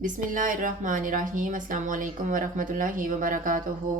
बिस्मिल्लाहिर्रहमानिर्रहीम अस्सलाम वालेकुम वरहमतुल्लाहि वबरकातुहू।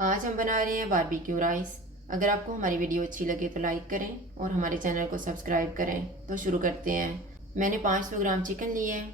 आज हम बना रहे हैं बारबेक्यू राइस। अगर आपको हमारी वीडियो अच्छी लगे तो लाइक करें और हमारे चैनल को सब्सक्राइब करें। तो शुरू करते हैं। मैंने 500 ग्राम चिकन लिए है,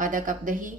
आधा कप दही,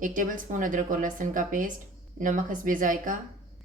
1 टेबल स्पून अदरक और लहसुन का पेस्ट, नमक हस्बे ज़ायका,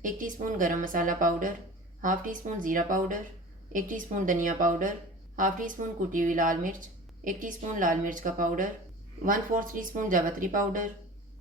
1 teaspoon garam masala powder, half teaspoon ज़ीरा पाउडर, 1 टीस्पून धनिया पाउडर, हाफ़ टी स्पून कुटी हुई लाल मिर्च, 1 टीस्पून लाल मिर्च का पाउडर, 1/4 टीस्पून जावित्री पाउडर,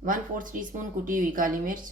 1/4 टीस्पून कुटी हुई काली मिर्च,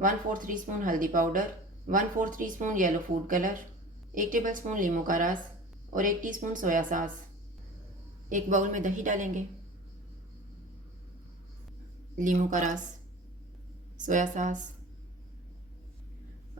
1/4 टीस्पून हल्दी powder, 1/4 teaspoon yellow food colour, 1 tablespoon लीमू का रस और 1 टीस्पून सोया सॉस। एक बाउल में दही डालेंगे, लीमू का रस, सोया सॉस,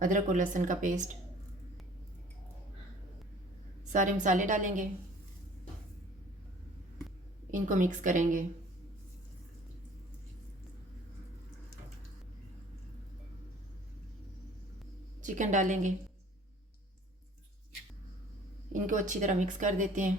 अदरक और लहसुन का पेस्ट, सारे मसाले डालेंगे, इनको मिक्स करेंगे। चिकन डालेंगे, इनको अच्छी तरह मिक्स कर देते हैं।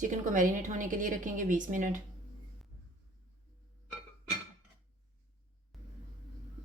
चिकन को मैरिनेट होने के लिए रखेंगे 20 मिनट।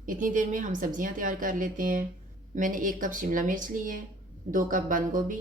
इतनी देर में हम सब्जियां तैयार कर लेते हैं। मैंने 1 कप शिमला मिर्च ली है, 2 कप बंद गोभी,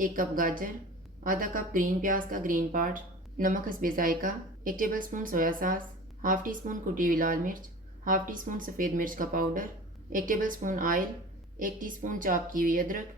1 कप गाजर, आधा कप ग्रीन प्याज का ग्रीन पार्ट, नमक हस्बे ज़ायका, 1 table spoon soya sauce, half teaspoon कुटी हुई लाल मिर्च, हाफ़ टी स्पून सफ़ेद मिर्च का powder, 1 table spoon oil, 1 teaspoon chop की हुई अदरक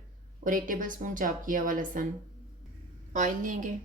और 1 टेबल स्पून चॉप किया हुआ लहसुन। ऑयल लेंगे,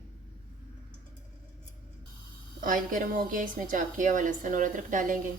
ऑयल गर्म हो गया, इसमें चॉप किया हुआ लहसुन और अदरक डालेंगे।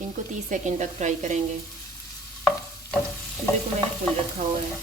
इनको 30 सेकंड तक फ्राई करेंगे। चूल्हे को मैंने फुल रखा हुआ है।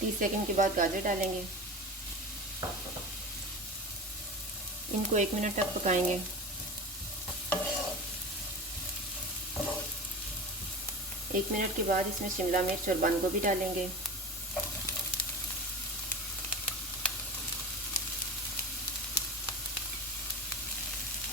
30 सेकंड के बाद गाजर डालेंगे, इनको 1 मिनट तक पकाएंगे। एक मिनट के बाद इसमें शिमला मिर्च और बंद गोभी डालेंगे।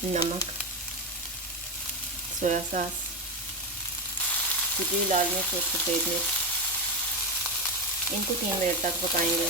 नमक, सोया सॉस, कुटी हुई लाल मिर्च और सफ़ेद मिर्च, इनको 3 मिनट तक पकाएंगे।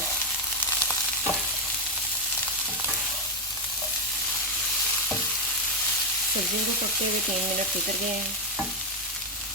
सब्जियों को पकते हुए 3 मिनट गुजर गए हैं।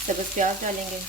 सब्ज़ प्याज डालेंगे,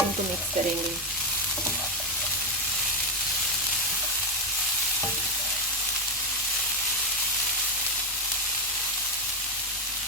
इनको मिक्स करेंगे।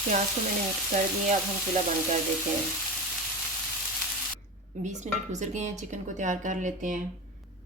प्याज को मैंने मिक्स कर दिया। अब हम चूल्हा बंद कर देते हैं। 20 मिनट गुजर गए हैं, चिकन को तैयार कर लेते हैं।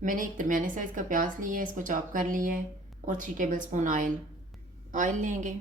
मैंने एक दरमियाने साइज़ का प्याज लिया है, इसको चॉप कर लिया है और 3 टेबल स्पून ऑयल लेंगे।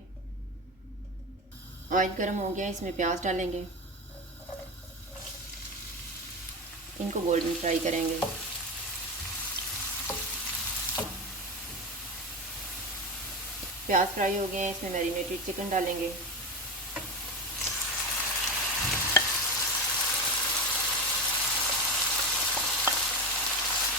ऑयल गर्म हो गया, इसमें प्याज डालेंगे, इनको गोल्डन फ्राई करेंगे। प्याज फ्राई हो गए हैं, इसमें मैरिनेटेड चिकन डालेंगे।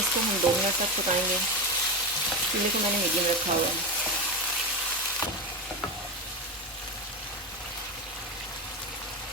इसको हम 2 मिनट तक पकाएंगे। चूल्हे को मैंने मीडियम रखा हुआ है।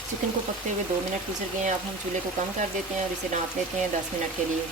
चिकन को पकते हुए 2 मिनट गुजर गए हैं। अब हम चूल्हे को कम कर देते हैं और इसे नाप लेते हैं 10 मिनट के लिए।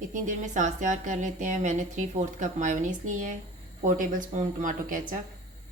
इतनी देर में सॉस तैयार कर लेते हैं। मैंने 3/4 कप मायोनीज़ ली है, 4 tablespoon tomato ketchup,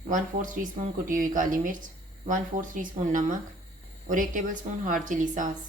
1/4 teaspoon कुटी हुई काली मिर्च, 1/4 टीस्पून नमक और 1 tablespoon hard chilli sauce.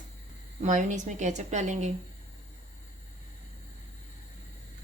Mayonnaise में केचप डालेंगे,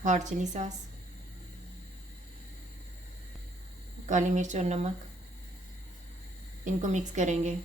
हार्ड चिली सॉस, काली मिर्च और नमक, इनको मिक्स करेंगे।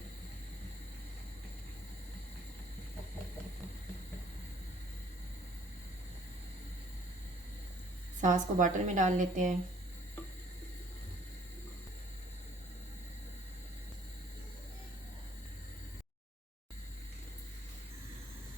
सॉस को बॉटल में डाल लेते हैं।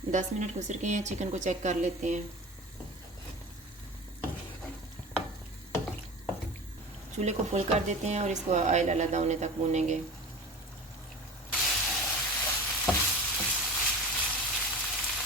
दस मिनट गुजर गए हैं, चिकन को चेक कर लेते हैं। चूल्हे को फुल कर देते हैं और इसको ऑयल अलग होने तक भूनेंगे।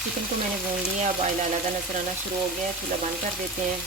चिकन को मैंने भून लिया, अब ऑयल अलग नजर आना शुरू हो गया है। चूल्हा बंद कर देते हैं,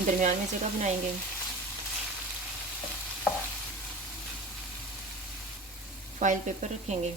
दरमियान में जगह बनाएंगे। फॉइल पेपर रखेंगे,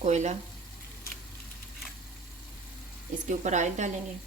कोयला, इसके ऊपर ऑयल डालेंगे,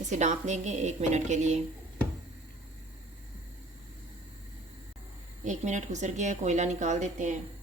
इसे ढाँप लेंगे 1 मिनट के लिए। 1 मिनट गुजर गया है, कोयला निकाल देते हैं।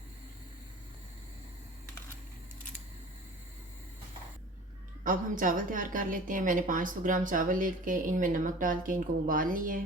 अब हम चावल तैयार कर लेते हैं। मैंने 500 ग्राम चावल लेके इनमें नमक डाल के इनको उबाल लिया है।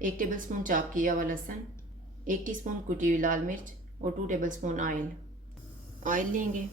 1 टेबलस्पून चॉप किया हुआ लहसुन, 1 टीस्पून कुटी हुई लाल मिर्च और 2 टेबलस्पून ऑयल लेंगे।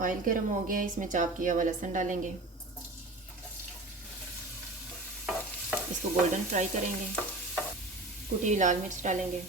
ऑयल गर्म हो गया, इसमें चॉप किया हुआ लहसुन डालेंगे, इसको गोल्डन फ्राई करेंगे। कुटी हुई लाल मिर्च डालेंगे,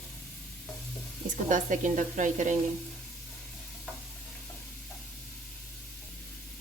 इसको 10 सेकंड तक फ्राई करेंगे।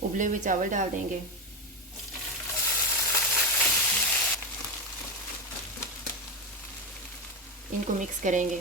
उबले हुए चावल डाल देंगे, इनको मिक्स करेंगे।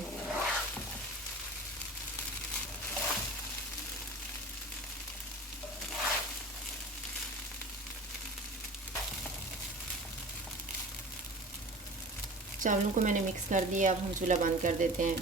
चावलों को मैंने मिक्स कर दिया, अब हम चूल्हा बंद कर देते हैं।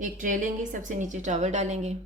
एक ट्रे लेंगे, सबसे नीचे चावल डालेंगे,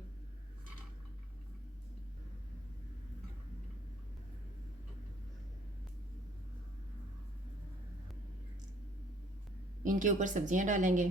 इनके ऊपर सब्जियां डालेंगे,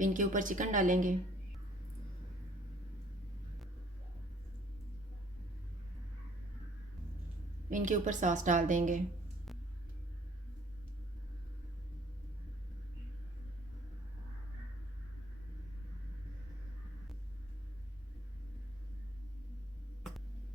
इनके ऊपर चिकन डालेंगे, इनके ऊपर सॉस डाल देंगे,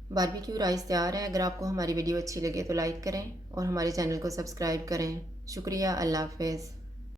बारबेक्यू राइस तैयार है। अगर आपको हमारी वीडियो अच्छी लगे तो लाइक करें और हमारे चैनल को सब्सक्राइब करें। शुक्रिया, अल्लाह हाफ़िज़।